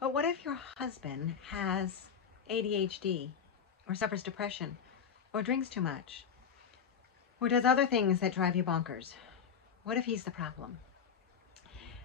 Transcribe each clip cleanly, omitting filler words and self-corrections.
But what if your husband has ADHD or suffers depression or drinks too much or does other things that drive you bonkers? What if he's the problem?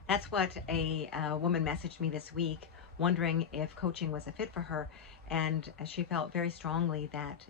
That's what a woman messaged me this week, wondering if coaching was a fit for her. And she felt very strongly that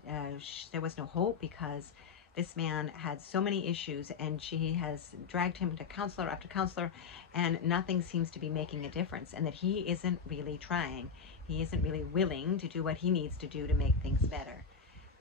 there was no hope because this man had so many issues and she has dragged him to counselor after counselor and nothing seems to be making a difference, and that he isn't really trying. He isn't really willing to do what he needs to do to make things better.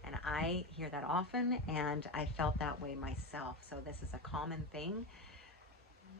And I hear that often, and I felt that way myself. So this is a common thing.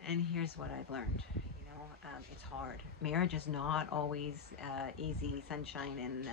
And here's what I've learned. It's hard. Marriage is not always easy, sunshine and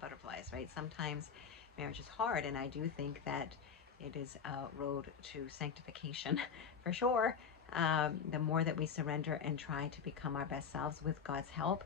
butterflies, right? Sometimes marriage is hard, and I do think that it is a road to sanctification for sure. The more that we surrender and try to become our best selves with God's help.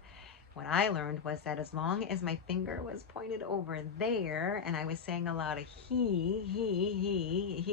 What I learned was that as long as my finger was pointed over there and I was saying a lot of he,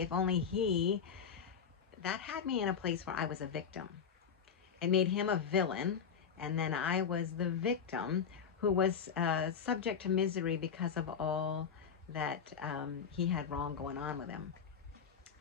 if only he, that had me in a place where I was a victim. It made him a villain, and then I was the victim who was subject to misery because of all that he had wrong going on with him.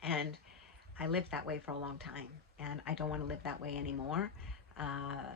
And I lived that way for a long time, and I don't want to live that way anymore.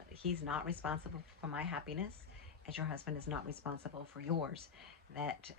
He's not responsible for my happiness, as your husband is not responsible for yours. That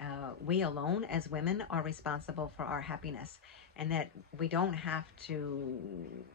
we alone as women are responsible for our happiness, and that we don't have to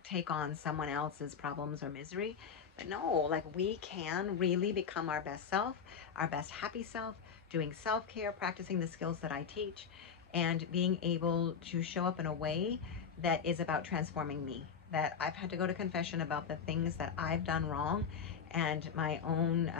take on someone else's problems or misery. But no, like, we can really become our best self, our best happy self, doing self-care, practicing the skills that I teach, and being able to show up in a way that is about transforming me. That I've had to go to confession about the things that I've done wrong, and my own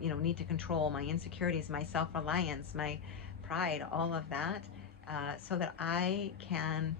need to control, my insecurities, my self-reliance, my pride, all of that, so that I can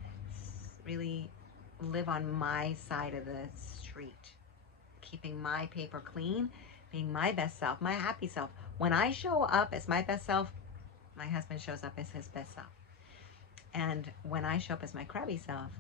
really live on my side of the street, keeping my paper clean, being my best self, my happy self. When I show up as my best self, my husband shows up as his best self. And when I show up as my crabby self,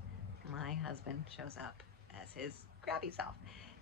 my husband shows up as his crabby self.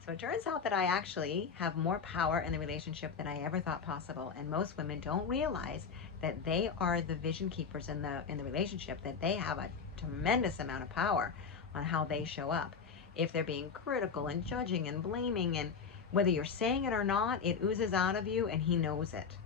So it turns out that I actually have more power in the relationship than I ever thought possible. And most women don't realize that they are the vision keepers in the relationship, that they have a tremendous amount of power on how they show up. If they're being critical and judging and blaming, and whether you're saying it or not, it oozes out of you and he knows it.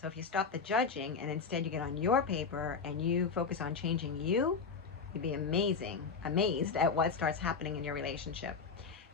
So if you stop the judging and instead you get on your paper and you focus on changing you, you'd be amazed at what starts happening in your relationship.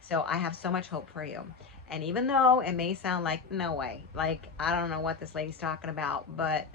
So I have so much hope for you. And even though it may sound like, no way, like, I don't know what this lady's talking about, but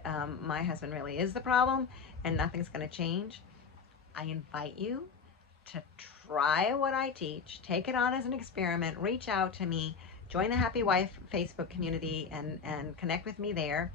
my husband really is the problem and nothing's going to change, I invite you to try what I teach, take it on as an experiment, reach out to me, join the Happy Wife Facebook community and connect with me there,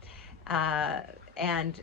and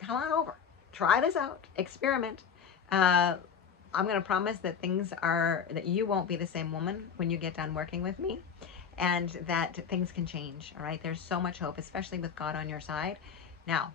come on over. Try this out, experiment. I'm going to promise that that you won't be the same woman when you get done working with me, and that things can change. All right. There's so much hope, especially with God on your side. Now,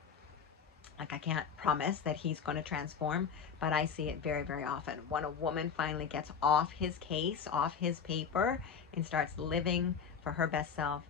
like, I can't promise that he's going to transform, but I see it very, very often. When a woman finally gets off his case, off his paper, and starts living for her best self,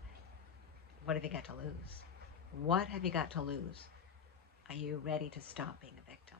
what have you got to lose? What have you got to lose? Are you ready to stop being a victim?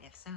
If so,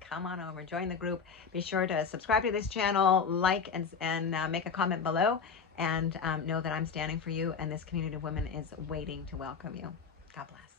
come on over, join the group. Be sure to subscribe to this channel, like, and make a comment below, and know that I'm standing for you, and this community of women is waiting to welcome you. God bless.